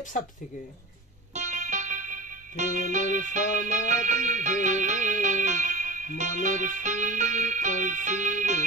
F sharp থেকে। প্রেমের সমাধি ভেঙে মনের শিকল ছিঁড়ে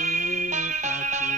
পাখি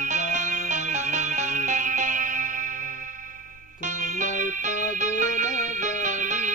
তোমায় পাবো না জানি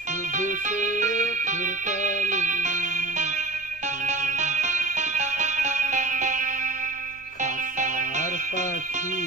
শুধু চোখের পানি। খাসার পাখি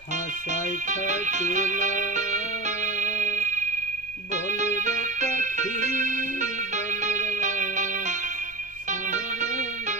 খাসায় থাকে না, বনের পাখি বনের মা সারে না।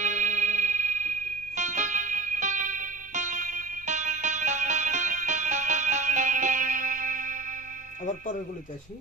আবার পরের গুলিতে আসি।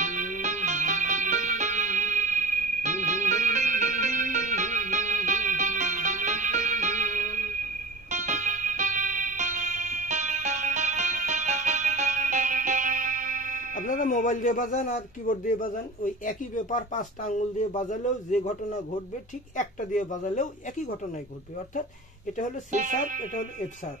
আপনারা মোবাইল দিয়ে বাজান আর কিবোর্ড দিয়ে বাজান, ওই একই ব্যাপার। 5টা আঙ্গুল দিয়ে বাজালেও যে ঘটনা ঘটবে ঠিক একটা দিয়ে বাজালেও একই ঘটনাই ঘটবে। অর্থাৎ এটা হলো সি শার্প, এটা হলো এফ শার্প।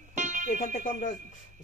এখান থেকে আমরা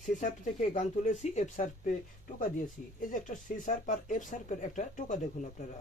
সি শার্প থেকে গান তুলেছি, এফ শার্পে টোকা দিয়েছি। এই যে একটা সি শার্প আর এফ শার্পের একটা টোকা দেখুন আপনারা।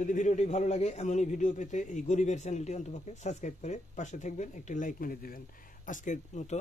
যদি ভিডিওটি ভালো লাগে, এমনই ভিডিও পেতে এই গরিবের চ্যানেলটি অন্তপক্ষে সাবস্ক্রাইব করে পাশে থাকবেন, একটি লাইক মেরে দেবেন। আজকের মতো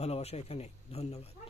ভালোবাসা এখানে, ধন্যবাদ।